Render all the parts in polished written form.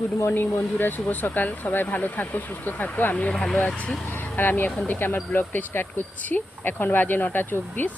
Good morning বন্ধুরা, শুভ সকাল। সবাই ভালো থাকো, সুস্থ থাকো, আমিও ভালো আছি। আর আমি এখন থেকে আমার ব্লগটা স্টার্ট করছি। এখন বাজে 9:24।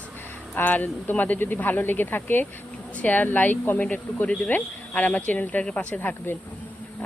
আর তোমাদের যদি ভালো লেগে থাকে শেয়ার, লাইক, কমেন্ট একটু করে দেবেন। আর আমার চ্যানেলটাকে পাশে থাকবেন।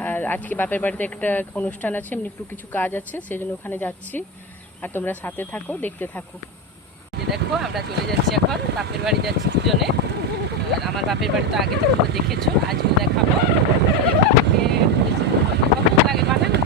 আর আজকে বাপের বাড়িতে একটা অনুষ্ঠান আছে, এমনি একটু কিছু কাজ আছে, সেই জন্য ওখানে যাচ্ছি। আর তোমরা সাথে থাকো, দেখতে থাকো। দেখো আমরা চলে যাচ্ছি, এখন বাপের বাড়ি যাচ্ছি দুজনে। আর আমার বাপের বাড়ি তো আগে থেকে তোমরা দেখেছো, আজকেও দেখাবো। কত লাগে বানানো?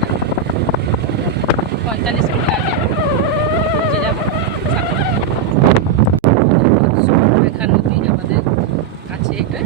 45 মিনিট লাগে পৌঁছে যাবো। সুবর্ণরেখা নদী আমাদের কাছে, এটা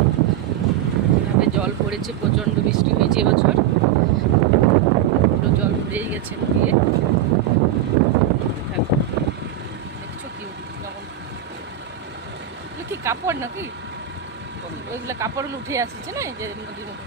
এভাবে জল পড়েছে, প্রচণ্ড বৃষ্টি হয়েছে এবছর, পুরো জল ভরেই গেছে নদী। দেখছো কি কাপড় নাকি? ওইগুলো কাপড়গুলো উঠে আসছে না, এই যে নদীর মধ্যে।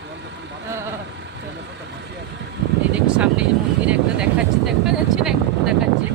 এই দেখো সামনে যে মন্দির একটা দেখাচ্ছে, দেখা যাচ্ছে না, একটু দেখাচ্ছে,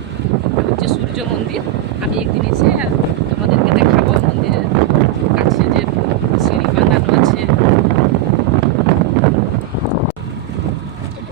হচ্ছে সূর্য মন্দির। আমি একদিন এসে আর তোমাদেরকে দেখাবো মন্দিরের কাছে যে সিঁড়ি বানানো আছে।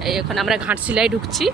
এই এখন আমরা ঘাটশিলায় ঢুকছি।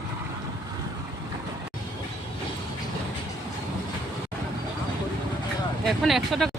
এখন 100 টাকা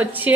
হচ্ছে।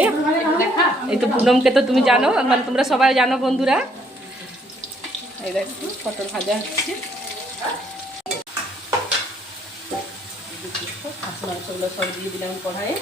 এই তো পুনমকে তো তুমি জানো, মানে তোমরা সবাই জানো বন্ধুরা। এই দেখো পটল ভাজা হচ্ছে, খাসি মাংসগুলো সব দিয়ে দিলাম কড়াইয়ে।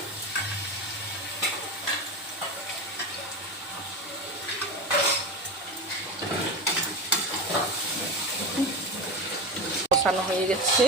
কষানো হয়ে গেছে,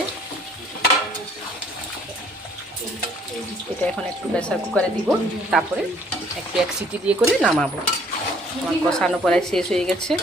এটা এখন একটু প্রেসার কুকারে দিব, তারপরে এক সিটি দিয়ে করে নামাবো। আমার কষানো প্রায় শেষ হয়ে গেছে।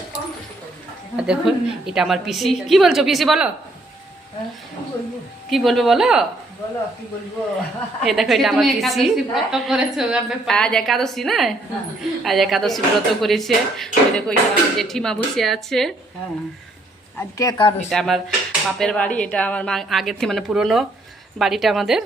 আর দেখো এটা আমার পিসি। কি বলছো পিসি, বলো কি বলবে, বলো। এই দেখো এটা আমার পিসি, আজ একাদশী না, আজ একাদশী ব্রত করেছে। ওই দেখো এখানে আমার জেঠিমা বসে আছে। এটা আমার বাপের বাড়ি, এটা আমার মা আগের থেকে, মানে পুরনো বাড়িটা আমাদের।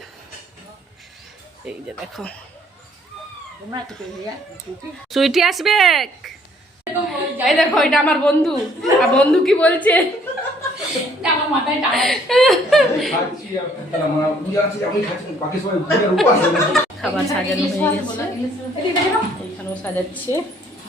এই যে দেখো সুইটি আসবে। এই দেখো এটা আমার বন্ধু। আর বন্ধু কি বলছে, খাবার সাজানো হয়ে গেছে, এখানেও সাজাচ্ছে।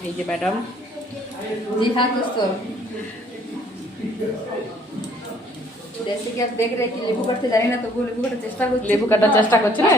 এই যে ম্যাডাম, লেবু কাটার চেষ্টা করছে না,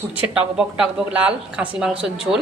ফুটছে টকবক টকবক লাল খাসি মাংসের ঝোল।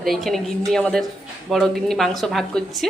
আর এইখানে গিন্নি, আমাদের বড় গিন্নি মাংস ভাগ করছে।